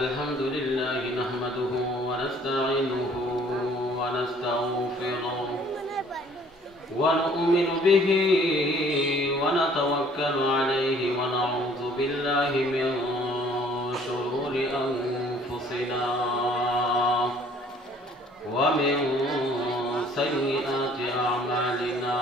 الحمد لله نحمده ونستعينه ونستغفره ونؤمن به ونتوكل عليه ونعوذ بالله من شرور أنفسنا ومن سيئات أعمالنا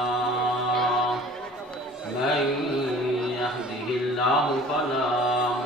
من يهده الله فلا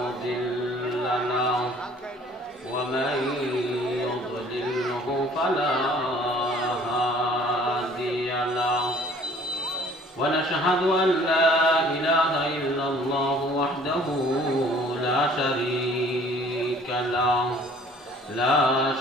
مضل له ومن يضلله فلا هادي له ونشهد أن لا إله إلا الله وحده لا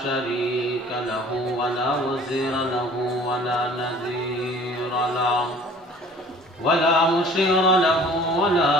شريك له ولا وزير له ولا نذير له ولا مشير له ولا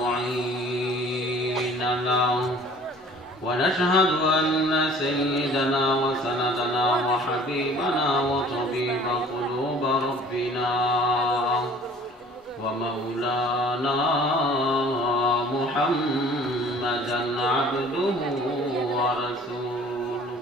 معين له ونشهد أن سيدنا وسندنا وحبيبنا وطبيب قلوب ربنا ومولانا محمدا عبده ورسوله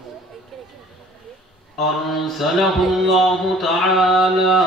أرسله الله تعالى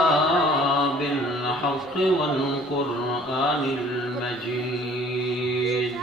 بالحق والقرآن المجيد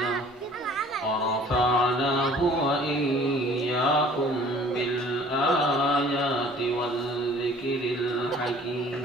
ورفعناه وإياكم بالآيات والذكر الحكيم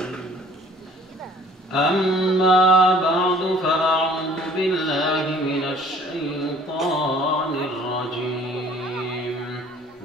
أما بعد فأعوذ بالله من الشيطان الرجيم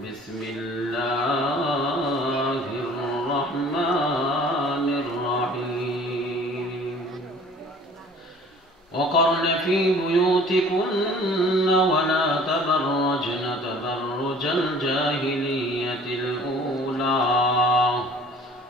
بسم الله الرحمن الرحيم وقرن في بيوتكن ولا تبرجن تبرج الجاهلية الأولى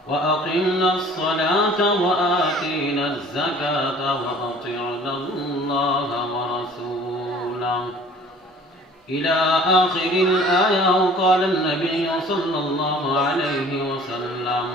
وأقمنا الصلاة وآتينا الزكاة وأطعنا الله ورسوله إلى آخر الآية. وقال النبي صلى الله عليه وسلم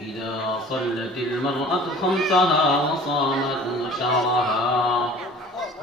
إذا صلت المرأة خمسها وصامت شهرها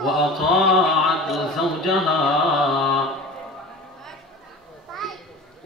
وأطاعت زوجها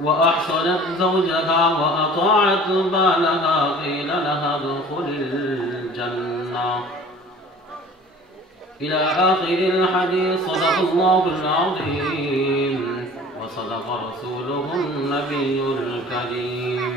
وأحصنت زوجها وأطاعت بالها قيل لها ادخل الجنة إلى آخر الحديث. صدق الله العظيم وصدق رسوله النبي الكريم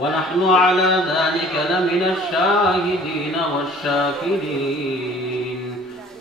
ونحن على ذلك لمن الشاهدين والشاكرين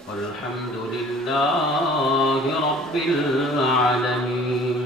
والحمد لله رب العالمين.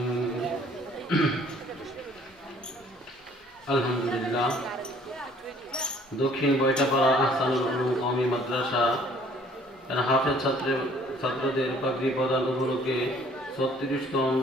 আলহামদুলিল্লাহ দক্ষিণ বৈঠাপাড়া আহসানুল উলুম কওমি মাদ্রাসা এর হাফেজ ছাত্রদের পাগড়ি প্রদান উপলক্ষে ৩৬তম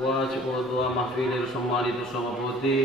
ওয়াজ ও দোয়া মাহফিলের সম্মানিত সভাপতি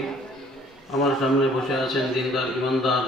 আমার সামনে বসে আছেন দিনদার ইমানদার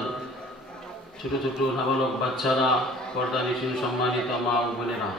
ছোট ছোট নাবালক বাচ্চারা পর্দা নিশীন সম্মানিত মা ও বোনেরা।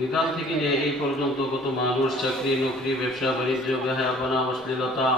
বিকাল থেকে নিয়ে এই পর্যন্ত কত মানুষ চাকরি নকরি ব্যবসা বাণিজ্য বেহায়াপনা অশ্লীলতা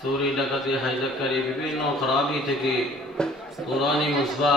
চুরি ডাকাতি হাইজাক্কারি বিভিন্ন খরাবি থেকে কোরআনি মুসবা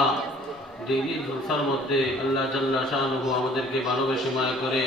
ডিগ্রি জলসার মধ্যে আল্লাহ জাল্লা শানুহু আমাদেরকে ভালোবেসে মায়া করে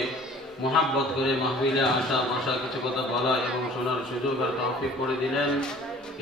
মোহাব্বত করে মাহফিলে আসা বসা কিছু কথা বলা এবং শোনার সুযোগ আর তৌফিক করে দিলেন।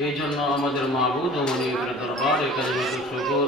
এই জন্য আমাদের মাবুদ ও মনিবের দরবারে কালিমাতুল শুকর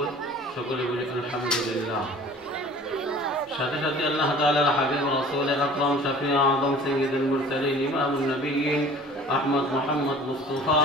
সকলে বলি আলহামদুলিল্লাহ। সাথে সাথে আল্লাহ তাআলার হাবিব রাসূল আকরাম শফিউ আযম সাইয়্যিদুল মুরসালিন ইমামুন নবিয়্যিন আহমদ মুহাম্মদ মুস্তাফা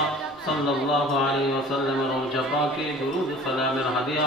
সাল্লাল্লাহু আলাইহি ওয়াসাল্লামের রওজা পাকে দুরুদ সালামের হাদিয়া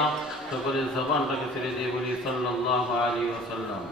সকলের জবানটাকে ছেড়ে দিয়ে বলি সাল্লাল্লাহু আলাইহি ওয়াসাল্লাম।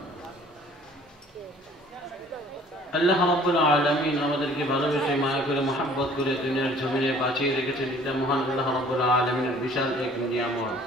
আল্লাহ রাব্বুল আলামিন আমাদেরকে ভালোবেসে মায়া করে মোহাব্বত করে দুনিয়ার জমিনে বাঁচিয়ে রেখেছেন। এটা মহান আল্লাহ রাব্বুল আলামিনের বিশাল এক নিয়ামত।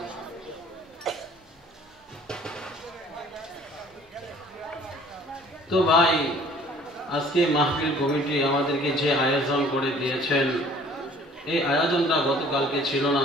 তো ভাই আজকে মাহফিল কমিটি আমাদেরকে যে আয়োজন করে দিয়েছেন এই আয়োজনটা গতকালকে ছিল না,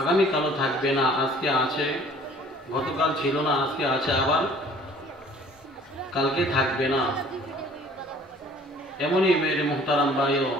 আগামীকালও থাকবে না, আজকে আছে। গতকাল ছিল না, আজকে আছে, আবার কালকে থাকবে না। এমনই মেরে মুহতারাম ভাইও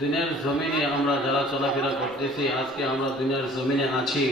দুনিয়ার জমিনে আমরা যারা চলাফেরা করতেছি, আজকে আমরা দুনিয়ার জমিনে আছি,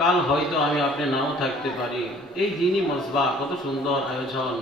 কাল হয়তো আমি আপনি নাও থাকতে পারি। এই দিনই মসবা, কত সুন্দর আয়োজন।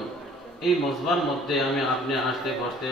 এই মসবার মধ্যে আমি আপনি আসতে বসতে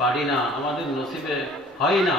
পারি না, আমাদের নসিবে হয় না।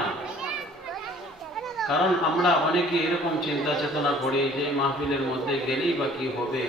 কারণ আমরা অনেকে এরকম চিন্তা চেতনা করি যে মাহফিলের মধ্যে গেলেই বা কি হবে,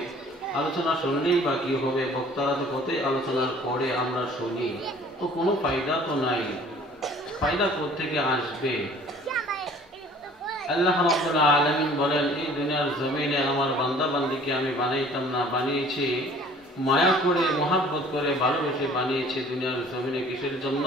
আলোচনা শুনলেই বা কি হবে, বক্তারা তো কতই আলোচনার পরে আমরা শুনি, তো কোনো ফায়দা তো নাই। ফায়দা কোত্থেকে আসবে? আল্লাহ রাব্বুল আলামিন বলেন, এই দুনিয়ার জমিনে আমার বান্দা বান্দিকে আমি বানাইতাম না, বানিয়েছি মায়া করে, মহাব্বত করে, ভালোবেসে বানিয়েছি দুনিয়ার জমিনে। কিসের জন্য?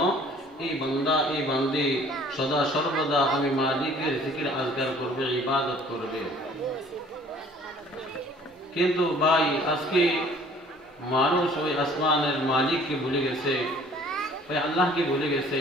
এই বান্দা এই বান্দি সদা সর্বদা আমি মালিকের জিকির আজগার করবে, ইবাদত করবে। কিন্তু ভাই আজকে মানুষ ওই আসমানের মালিককে ভুলে গেছে, ওই আল্লাহকে ভুলে গেছে।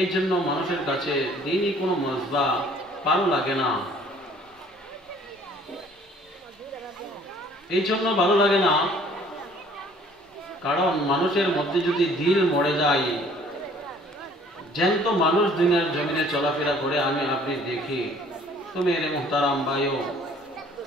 এই জন্য মানুষের কাছে দিনই কোনো মজবা ভালো লাগে না। এই জন্য ভালো লাগে না কারণ মানুষের মধ্যে যদি দিল মরে যায়, জ্যান্ত মানুষ দুনিয়ার জমিনে চলাফেরা করে আমি আপনি দেখি। তুমি এর মুহতারাম ভাইও,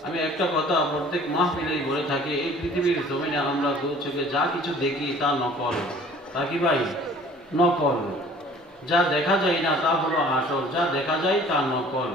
আমি একটা কথা প্রত্যেক মাহফিলেই বলে থাকি, এই পৃথিবীর জমিনে আমরা দু চোখে যা কিছু দেখি তা নকল। তা কি ভাই? নকল। যা দেখা যায় না তা হলো আসল, যা দেখা যায় তা নকল।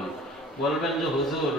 বলবেন যে হুজুর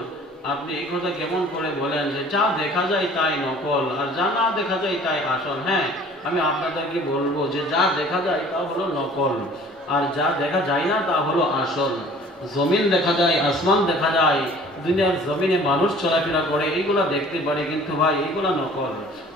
আপনি এই কথা কেমন করে বলেন যে যা দেখা যায় তাই নকল আর যা না দেখা যায় তাই আসল? হ্যাঁ, আমি আপনাদেরকে বলবো যে যা দেখা যায় তা হলো নকল আর যা দেখা যায় না তা হলো আসল। জমিন দেখা যায়, আসমান দেখা যায়, দুনিয়ার জমিনে মানুষ চলাফেরা করে, এইগুলা দেখতে পারে, কিন্তু ভাই এইগুলা নকল।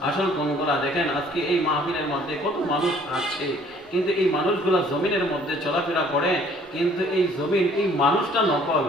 আসল কোনগুলা দেখেন? আজকে এই মাহফিলের মধ্যে কত মানুষ আছে, কিন্তু এই মানুষগুলা জমিনের মধ্যে চলাফেরা করে, কিন্তু এই জমিন, এই মানুষটা নকল।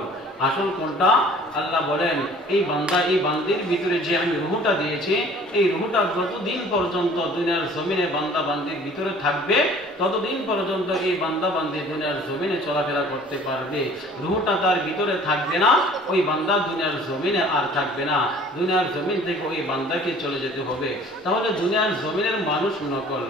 আসল কোনটা? আল্লাহ বলেন, এই বান্দা এই বান্দির ভিতরে যে আমি রুহটা দিয়েছি, এই রুহটা যতদিন পর্যন্ত দুনিয়ার জমিনে বান্দা বান্দির ভিতরে থাকবে, ততদিন পর্যন্ত এই বান্দা বান্দি দুনিয়ার জমিনে চলাফেরা করতে পারবে। রুহটা তার ভিতরে থাকবে না, ওই বান্দা দুনিয়ার জমিনে আর থাকবে না। দুনিয়ার জমিন থেকে ওই বান্দাকে চলে যেতে হবে। তাহলে দুনিয়ার জমিনের মানুষ নকল,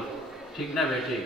ঠিক না বেঠিক?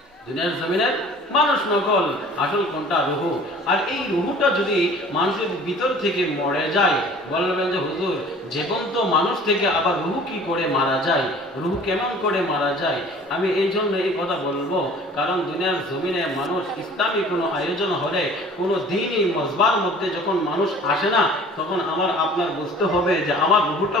দুনিয়ার জমিনের মানুষ নকল, আসল কোনটা? রুহ। আর এই রুহটা যদি মানুষের ভিতর থেকে মরে যায়, বলবেন যে হুজুর জীবন্ত মানুষ থেকে আবার রুহ কি করে মারা যায়, রুহ কেমন করে মারা যায়? আমি এই জন্য এই কথা বলবো, কারণ দুনিয়ার জমিনে মানুষ ইসলামী কোনো আয়োজন হলে, কোনো দিনই মজবার মধ্যে যখন মানুষ আসে না, তখন আমার আপনার বুঝতে হবে যে আমার রুহটা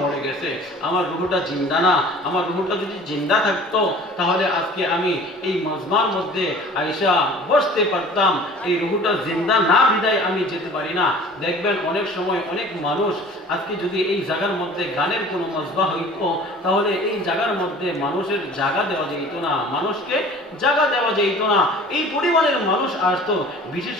মরে গেছে, আমার রুহটা জিন্দা না। আমার রুহটা যদি জিন্দা থাকতো তাহলে আজকে আমি এই মজবার মধ্যে আইসা বসতে পারতাম। এই রুহটা জিন্দা না বিদায় আমি যেতে পারি না। দেখবেন অনেক সময় অনেক মানুষ, আজকে যদি এই জায়গার মধ্যে গানের কোনো মজবা হইতো, তাহলে এই জায়গার মধ্যে মানুষের জায়গা দেওয়া যেত না, মানুষকে জায়গা দেওয়া যেত না। এই পরিমাণের মানুষ আসতো, বিশেষ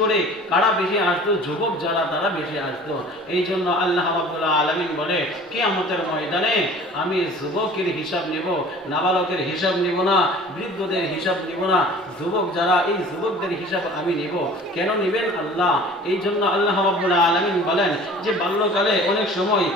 করে কারা বেশি আসতো? যুবক যারা, তারা বেশি আসতো। এই জন্য আল্লাহ রাব্বুল আলামিন বলে, কিয়ামতের ময়দানে আমি যুবকের হিসাব নেব, নাবালকের হিসাব নেব না, বৃদ্ধদের হিসাব নেব না, যুবক যারা, এই যুবকদের হিসাব আমি নেব। কেন নেবেন আল্লাহ? এই জন্য আল্লাহ রাব্বুল আলামিন বলেন যে বাল্যকালে অনেক সময়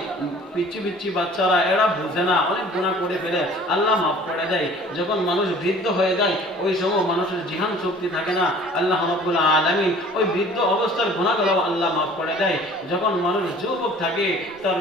পিচ্ছি পিচ্ছি বাচ্চারা, এরা বুঝে না, অনেক গুনাহ করে ফেলে, আল্লাহ মাফ করে দেয়। যখন মানুষ বৃদ্ধ হয়ে যায়, ওই সময় মানুষের জিহান শক্তি থাকে না, আল্লাহ রাব্বুল আলামিন ওই বৃদ্ধ অবস্থার গুনাহগুলো আল্লাহ মাফ করে দেয়। যখন মানুষ যুবক থাকে, তার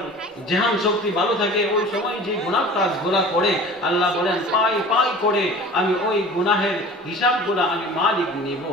জিহান শক্তি ভালো থাকে, ওই সময় যে গুনাহ কাজগুলো করে, আল্লাহ বলেন পাই পাই করে আমি ওই গুনাহের হিসাবগুলো আমি মালিক নিব।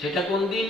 সেটা কোন দিন?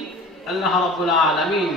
আল্লাহ রাব্বুল আলামিন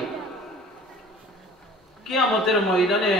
কিয়ামতের ময়দানে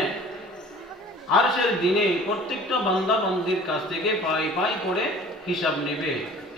আরশের দিনে প্রত্যেকটা বান্দা বান্দির কাছ থেকে পাই পাই করে হিসাব নেবে।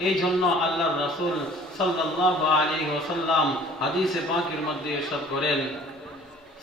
এই জন্য আল্লাহর রাসূল সাল্লাল্লাহু আলাইহি ওয়াসাল্লাম হাদিসে পাকের মধ্যে ইরশাদ করেন,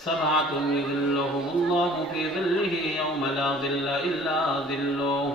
সাবআতুন ইযিল্লুহুমুল্লাহু ফি যিল্লিহি ইয়াওমা লা যিল্লা ইল্লা যিল্লুহু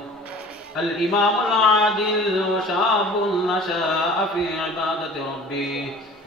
الإمام العادل وشاب نشأ في عبادة ربه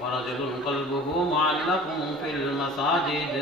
ورجل قلبه معلق في المساجد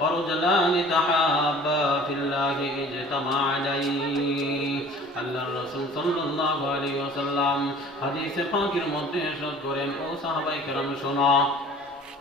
ورجلان تحابا في الله اجتمع عليه আল্লাহ রাসূল সাল্লাল্লাহু আলাইহি ওয়াসাল্লাম হাদিসে পাকের মধ্যে ইরশাদ করেন, ও সাহাবায়ে কেরাম শোনো,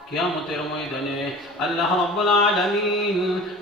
কিয়ামতের ময়দানে আল্লাহ রাব্বুল আলামিন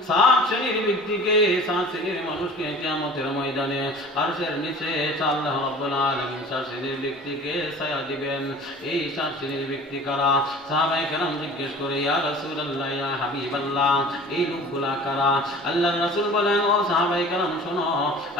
সাত শ্রেণীর ব্যক্তিকে, সাত শ্রেণীর মানুষকে কিয়ামতের ময়দানে আরশের নিচে আল্লাহ রাব্বুল আলামিন সাত শ্রেণীর ব্যক্তিকে ছায়া দিবেন। এই সাত শ্রেণীর ব্যক্তি কারা? সাহাবায়ে কেরাম জিজ্ঞেস করে, ইয়া রাসূলুল্লাহ, ইয়া হাবিবাল্লাহ, এই লোকগুলা কারা? আল্লাহর রাসূল বলেন, ও সাহাবায়ে কেরাম শোনো,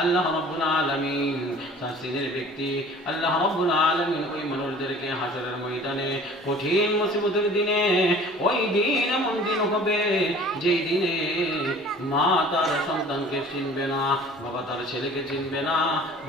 আল্লাহ রাব্বুল আলামিন সাত শ্রেণীর ব্যক্তি, আল্লাহ রাব্বুল আলামিন ওই মানুষদেরকে হাশরের ময়দানে কঠিন মুসিবতের দিনে, ওই দিন এমন দিন হবে যেই দিনে মা তার সন্তানকে চিনবে না, বাবা তার ছেলেকে চিনবে না,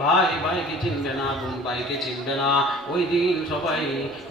ভাই ভাইকে চিনবে না, বোন ভাইকে চিনবে না। ওই দিন সবাই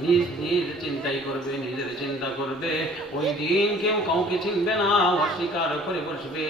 নিজ নিজ চিন্তাই করবে, নিজের চিন্তা করবে। ওই দিন কেউ কাউকে চিনবে না, অস্বীকার করে বসবে,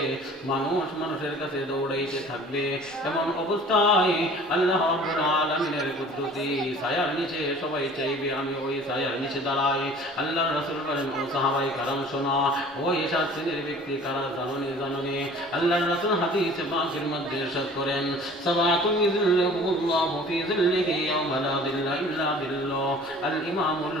মানুষ মানুষের কাছে দৌড়াইতে থাকবে। এমন অবস্থায় আল্লাহ রাব্বুল আলামিনের কুদরতি ছায়ার নিচে সবাই চাইবে আমি ওই ছায়ার নিচে দাঁড়াই। আল্লাহর রাসূল বলেন, ও সাহাবায়ে কেরাম শোনো, ওই সাত শ্রেণীর ব্যক্তি কারা জানোনি? আল্লাহর রাসূল হাদিসে পাকের মধ্যে ইরশাদ করেন, সাবাতুন ইযিল্লুহুল্লাহু ফি যিল্লিহি ইয়াওমা লা যিল্লা ইল্লা যিল্লুহু, আল ইমামুল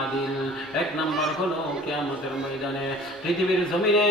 আদিল। এক নম্বর হলো কিয়ামতের ময়দানে পৃথিবীর জমিনে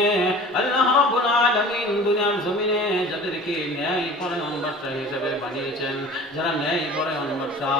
আল্লাহ রাব্বুল আলামিন দুনিয়ার জমিনে যাদেরকে ন্যায় পরায়ণ বাদশা হিসেবে বানিয়েছেন, যারা ন্যায় পরায়ণ বাদশা,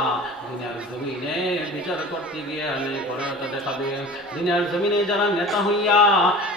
দুনিয়ার জমিনে বিচার করতে গিয়ে ন্যায় পরায়ণতা দেখাবে। দুনিয়ার জমিনে যারা নেতা হইয়া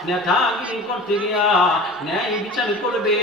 নেতাগিরি করতে গিয়া ন্যায় বিচার করবে,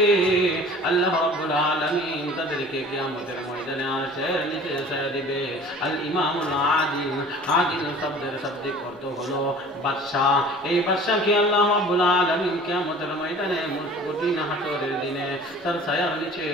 আল্লাহ রাব্বুল আলামিন তাদেরকে কিয়ামতের ময়দানে আরশের নিচে ছায়া দিবে। আল ইমামুল আদিল, আদিল শব্দের শাব্দিক অর্থ হলো বাদশা। এই বাদশাকে আল্লাহ রাব্বুল আলামিন কিয়ামতের ময়দানে কঠিন হাসরের দিনে তার ছায়ার নিচে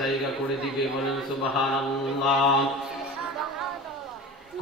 জায়গা করে দিবে। বলেন সুবহানাল্লাহ।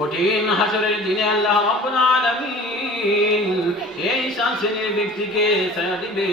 কঠিন হাসরের দিনে আল্লাহ রাব্বুল আলামিন এই সাত শ্রেণীর ব্যক্তিকে ছায়া দিবে।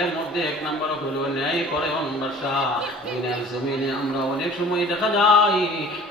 এর মধ্যে এক নম্বর হলো ন্যায় পরায়ণ বাদশা। দুনিয়ার জমিনে আমরা অনেক সময় দেখা যায়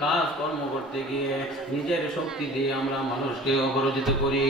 কাজ কর্ম করতে গিয়ে নিজের শক্তি দিয়ে আমরা মানুষকে অপরাজিত করি,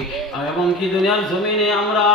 এবং কি দুনিয়ার জমিনে আমরা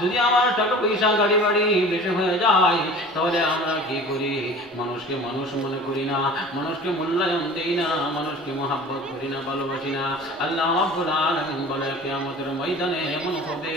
যদি আমার টাকা পয়সা গাড়ি বাড়ি বেশি হয়ে যায় তাহলে আমরা কি করি? মানুষকে মানুষ মনে করি না, মানুষকে মূল্যায়ন দেই না, মানুষকে মহাব্বত করি না, ভালোবাসি না। আল্লাহ রাব্বুল আলামিন বলে কিয়ামতের ময়দানে এমন হবে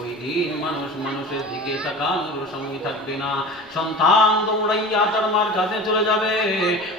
ওই দিন মানুষ মানুষের দিকে তাকানোর সময় থাকবে না। সন্তান দৌড়াইয়া তার মার কাছে চলে যাবে,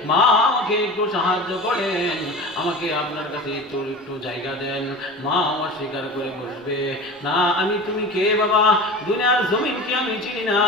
মা আমাকে একটু সাহায্য করেন, আমাকে আপনার কাছে একটু জায়গা দেন। মা অস্বীকার করে বসবে, না আমি তুমি কে বাবা? দুনিয়ার জমিনকে আমি চিনি না,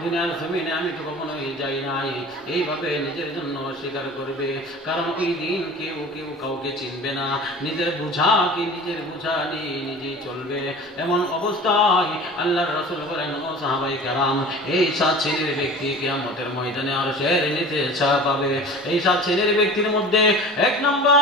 দুনিয়ার জমিনে আমি তো কখনোই যাই নাই। এইভাবে নিজের জন্য অস্বীকার করবে, কারণ এই দিন কেউ কেউ কাউকে চিনবে না, নিজের বোঝা কি নিজের বোঝা নিয়ে নিজেই চলবে। এমন অবস্থায় আল্লাহর রাসূল বলেন, ও সাহাবায়ে কেরাম, এই সাত শ্রেণীর ব্যক্তি কিয়ামতের ময়দানে আরশের নিচে ছায়া পাবে। এই সাত শ্রেণীর ব্যক্তির মধ্যে এক নম্বর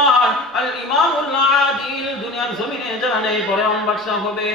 আল ইমামুল আদিল। দুনিয়ার জমিনে যারা ন্যায় পরায়ণ বাদশা হবে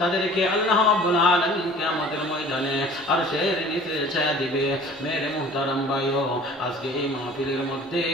তাদেরকে আল্লাহ রাব্বুল আলামিন কিয়ামতের ময়দানে আরশের নিচে ছায়া দিবে। মেরে মুহতারাম ভাইও, আজকে এই মাহফিলের মধ্যে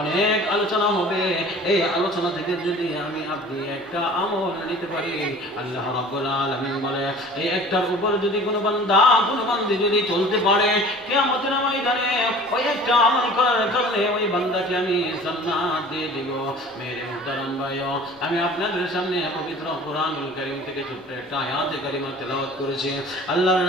অনেক আলোচনা হবে। এই আলোচনা থেকে যদি আমি আপনি একটা আমল নিতে পারি, আল্লাহ রাব্বুল আলামিন বলে এই একটার উপর যদি কোনো বান্দা কোনো বান্দি যদি চলতে পারে কিয়ামতের ময়দানে ওই একটা আমল করার কারণে ওই বান্দাকে আমি জান্নাত দিয়ে দিব। মেরে মুহতারাম ভাইও, আমি আপনাদের সামনে পবিত্র কোরআনুল কারীম থেকে ছোট্ট একটা আয়াতে কারিমা তেলাওয়াত করেছি। আল্লাহর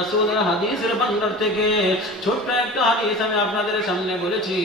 রাসূলের হাদিসের ভান্ডার থেকে ছোট্ট একটা হাদিস আমি আপনাদের সামনে বলেছি।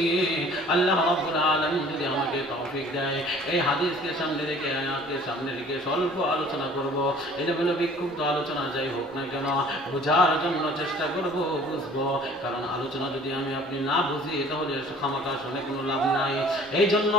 আল্লাহ রাব্বুল আলামিন যদি আমাকে তৌফিক দেয় এই হাদিসকে সামনে রেখে আয়াতকে সামনে রেখে স্বল্প আলোচনা করব। এটা হলো বিক্ষুব্ধ আলোচনা যাই হোক না কেন, বোঝার জন্য চেষ্টা করব, বুঝবো। কারণ আলোচনা যদি আমি আপনি না বুঝি তাহলে খামাখা শুনে কোনো লাভ নাই। এই জন্য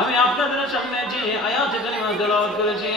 আমি আপনাদের সামনে যে আয়াতে কারিমা তেলাওয়াত করেছি,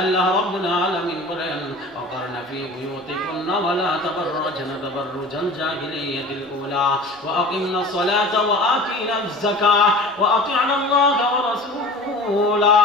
আল্লাহ রাব্বুল আলামিন বলেন, ওয়াকারনা ফি বুয়ুতিকুন্না ওয়ালা তাবাররাজনা তাবাররুজাল জাহিলিয়াতিল উলা ওয়া আকিমনা সলাতা ওয়া আতিনাজ যাকাত ওয়া আতি'না আল্লাহা ওয়া রাসূলা।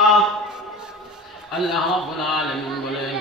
আল্লাহ রাব্বুল আলামিন বলেন,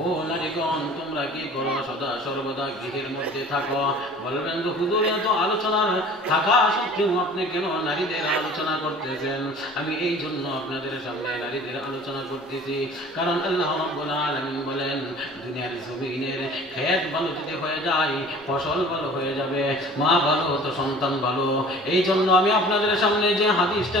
ও নারী সাহাবাইগণ তোমরা কি করো? সদা সর্বদা গৃহের মধ্যে থাকো। বলবেন যে হুজুর এত আলোচনার থাকা সত্ত্বেও আপনি কেন নারীদের আলোচনা করতেছেন? আমি এই জন্য আপনাদের সামনে নারীদের আলোচনা করতেছি, কারণ আল্লাহ রাব্বুল আলামিন বলেন দুনিয়ার জমিনের ক্ষেত ভালো যদি হয়ে যায়, ফসল ভালো হয়ে যাবে, মা ভালো তো সন্তান ভালো। এই জন্য আমি আপনাদের সামনে যে হাদিসটা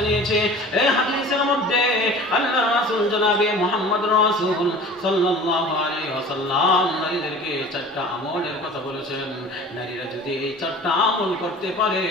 নিয়েছি, এই হাদিসের মধ্যে আল্লাহ রাসূল জনাবে মুহাম্মদ রাসূল সাল্লাল্লাহু আলাইহি ওয়াসাল্লাম নারীদেরকে 4টা আমলের কথা বলেছেন। নারীরা যদি এই 4টা আমল করতে পারে,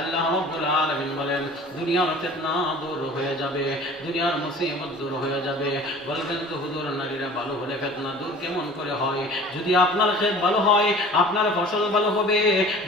আল্লাহ রাব্বুল আলামিন বলেন দুনিয়ার ফিতনা দূর হয়ে যাবে, দুনিয়ার মুসিবত দূর হয়ে যাবে। বলবেন তো হুজুর নারীরা ভালো হলে ফিতনা দূর কেমন করে হয়? যদি আপনার ক্ষেত ভালো হয়, আপনার ফসল ভালো হবে।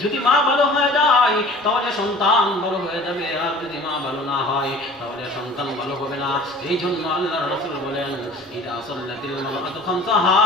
যদি মা ভালো হয়ে যায় তাহলে সন্তান ভালো হয়ে যাবে, আর যদি মা ভালো না হয় তাহলে সন্তান ভালো হবে না। এই জন্য আল্লাহর রাসূল বলেন ইদা সাল্লাতিল মারআতু খামসাহা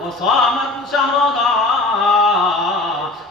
ওয়া সামাত শাহরাহা।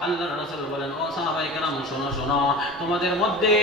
আল্লাহর রাসূল বলেন ও সাহাবায়ে কেরাম শোনো শোনো, তোমাদের মধ্যে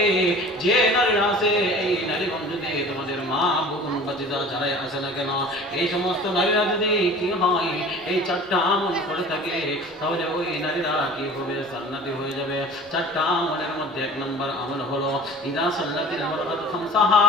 যে নারীরা আছে এই নারীগণ যদি তোমাদের মা বোন বাতিদা যারাই আছে না কেন, এই সমস্ত নারীরা যদি কি হয় এই 4টা আমল করে থাকে, তাহলে ওই নারীরা কি হবে? জান্নাতি হয়ে যাবে। 4টা আমলের মধ্যে 1 নম্বর আমল হলো ইদা সাল্লাতিল মারআতু খামসাহা।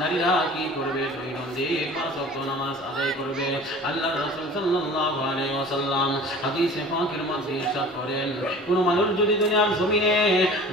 নারীরা কি করবে? দৈনন্দিন 5 ওয়াক্ত নামাজ আদায় করবে। আল্লাহর রাসূল সাল্লাল্লাহু আলাইহি ওয়াসাল্লাম হাদিসে পাকের মধ্যে ইরশাদ করেন, কোন মানুষ যদি দুনিয়ার জমিনে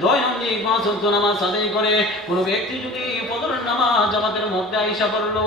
দৈনন্দিন 5 ওয়াক্ত নামাজ আদায় করে, কোন ব্যক্তি যদি ফজরের নামাজ জামাতের মধ্যে আয়েশা পড়লো,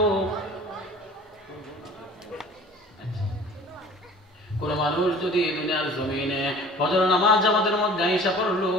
কোন মানুষ যদি দুনিয়ার জমিনে ফজর নামাজ জামাতের মধ্যে আয়েশা পড়লো,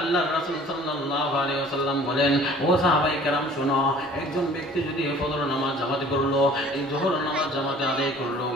আল্লাহর রাসূল সাল্লাল্লাহু আলাইহি ওয়াসাল্লাম বলেন ও সাহাবায়ে কেরাম শুনো, একজন ব্যক্তি যদি ফজর নামাজ জামাতে করলো, এই যোহর নামাজ জামাতে আদায় করলো,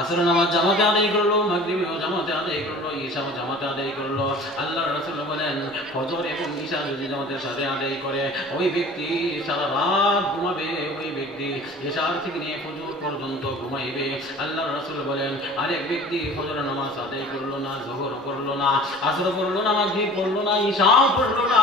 আসর নামাজ জামাতে আদায় করলো, মাগরিবও জামাতে আদায় করলো, ইশাও জামাতে আদায় করলো, আল্লাহর রাসূল বলেন ফজর এবং ইশা যদি জামাতের সাথে আদায় করে, ওই ব্যক্তি সারা রাত ঘুমাবে, ওই ব্যক্তি ইশার থেকে নিয়ে ফজর পর্যন্ত ঘুমাইবে। আল্লাহর রাসূল বলেন আরেক ব্যক্তি ফজর নামাজ আদায় করলো না, যোহর করলো না, আসর করলো না, মাগরিব পড়লো না, ইশা পড়লো না,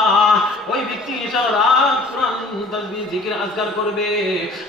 ওই ব্যক্তি সারা রাত কুরআন তাসবিহ জিকির আজকার করবে।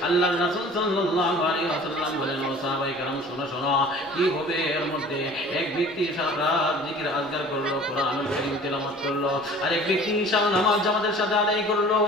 আল্লাহর রাসূল সাল্লাল্লাহু আলাইহি ওয়াসাল্লাম বলেন ও সাহাবায়ে কেরাম শোনো শোনো, কি হবে এর মধ্যে? এক ব্যক্তি সারা রাত জিকির আজকার করলো, কোরআনুল কারীম তেলাওয়াত করলো, আর এক ব্যক্তি ইশা নামাজ জামাতের সাথে আদায় করলো,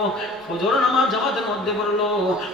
ফজর নামাজ জামাতের মধ্যে পড়লো,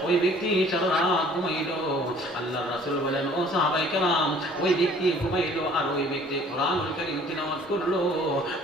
ওই ব্যক্তি সারা রাত ঘুমাইলো। আল্লাহর রাসূল বলেন ও সাহাবায়ে কেরাম, ওই ব্যক্তি ঘুমাইলো আর ওই ব্যক্তি কোরআনুল কারীম তেলাওয়াত করলো,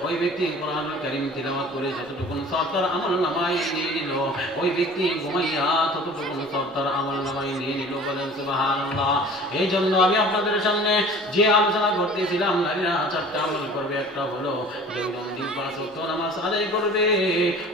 ওই ব্যক্তি কোরআনুল কারীম তেলাওয়াত করে যতটুকু সওয়াব তার আমলনামায় নিয়ে নিল, ওই ব্যক্তি ঘুমাইয়া ততটুকু সওয়াব তার আমলনামায় নিয়ে নিল। বলেন সুবহানাল্লাহ। এই জন্য আমি আপনাদের সামনে যে আলোচনা করতেছিলাম, নারীরা 4টা আমল করবে। একটা হলো দৈনন্দিন 5 ওয়াক্ত নামাজ আদায় করবে,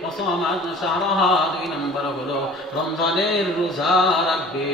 ওয়াসামাত শাহরাহা। 2 নম্বর হলো রমজানের রোজা রাখবে।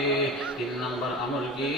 3 নম্বর আমল কি?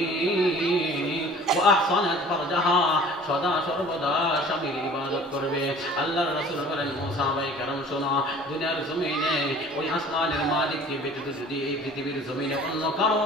ওয়াহসানাত ফারজাহা, সদা সর্বদা স্বামীর ইবাদত করবে। আল্লাহর রাসূল বলেন ও সাহাবায়ে কেরাম শোনো, দুনিয়ার জমিনে ওই আসমানের মালিককে ব্যতীত যদি এই পৃথিবীর জমিনে অন্য কারো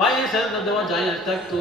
পায়ে সেজদা দেওয়া যায় থাকতো,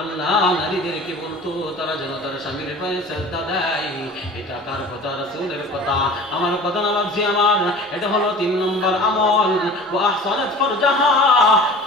আল্লাহ নারীদেরকে বলতো তারা যেন তার স্বামীর পায়ে সেজদা দেয়। এটা কার কথা? রাসূলের কথা, আমার কথা না লাগছে আমার। এটা হলো 3 নম্বর আমল। ওয়াহসানাত ফারজাহা,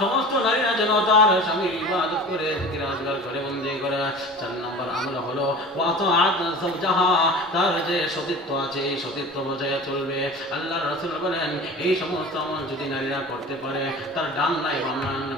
সমস্ত নারীরা যেন তার স্বামীর ইবাদত করে, জিকির আজকার করে, বন্দী করে। 4 নম্বর আমল হলো ওয়াতাআত যাওজাহা, তার যে সতীত্ব আছে এই সতীত্ব বজায় চলবে। আল্লাহর রাসূল বলেন এই সমস্ত আমল যদি নারীরা করতে পারে, তার ডান নাই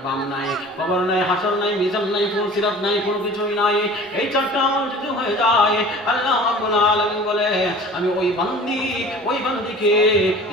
বাম নাই, কবর নাই, হাসর নাই, মিজান নাই, ফুলসিরাত নাই, কোনো কিছুই নাই। এই 4টা আমল যদি হয়ে যায়, আল্লাহ রাব্বুল আলামিন বলে আমি ওই বান্দিকে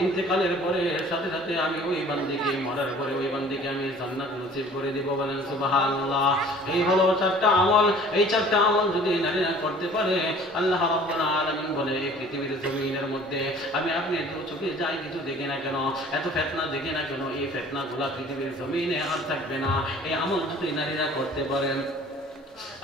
ইন্তেকালের পরে সাথে সাথে আমি ওই বান্দিকে মরার পরে ওই বান্দিকে আমি জান্নাত নসিব করে দিব। বলেন সুবহানাল্লাহ। এই হলো 4টা আমল। এই 4টা আমল যদি নারীরা করতে পারে, আল্লাহ রাব্বুল আলামিন বলে এই পৃথিবীর জমিনের মধ্যে আমি আপনি দু চোখে যাই কিছু দেখে না কেন, এত ফিতনা দেখে না কেন, এই ফিতনাগুলো পৃথিবীর জমিনে আর থাকবে না। এই আমল যদি নারীরা করতে পারেন।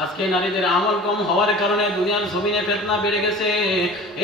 আজকে নারীদের আমল কম হওয়ার কারণে দুনিয়ার জমিনে ফিতনা বেড়ে গেছে।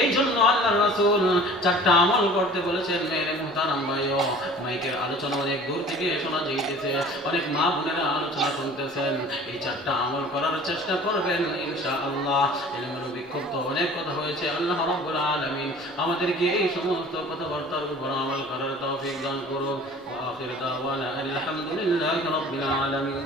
এই জন্য আল্লাহর রাসূল 4টা আমল করতে বলেছেন। মেরে মুহতারাম ভাইও, মাইকের আলোচনা অনেক দূর থেকে শোনা যাইতেছে, অনেক মা বোনেরা আলোচনা শুনতেছেন। এই 4টা আমল করার চেষ্টা করবেন ইনশাআল্লাহ। এলমের বিক্ষুব্ধ অনেক কথা হয়েছে। আল্লাহ রাব্বুল আলামিন আমাদেরকে এই সমস্ত কথাবার্তার উপর আমল করার তৌফিক দান করুন। ওয়া আখির দাওয়ানা আলহামদুলিল্লাহি রাব্বিল আলামিন।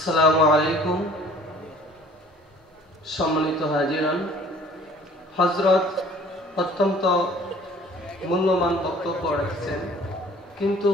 আসসালামু আলাইকুম। সম্মানিত হাজিরান, হযরত অত্যন্ত মূল্যবান বক্তব্য রাখছেন, কিন্তু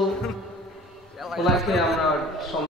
ওনাকে আমরা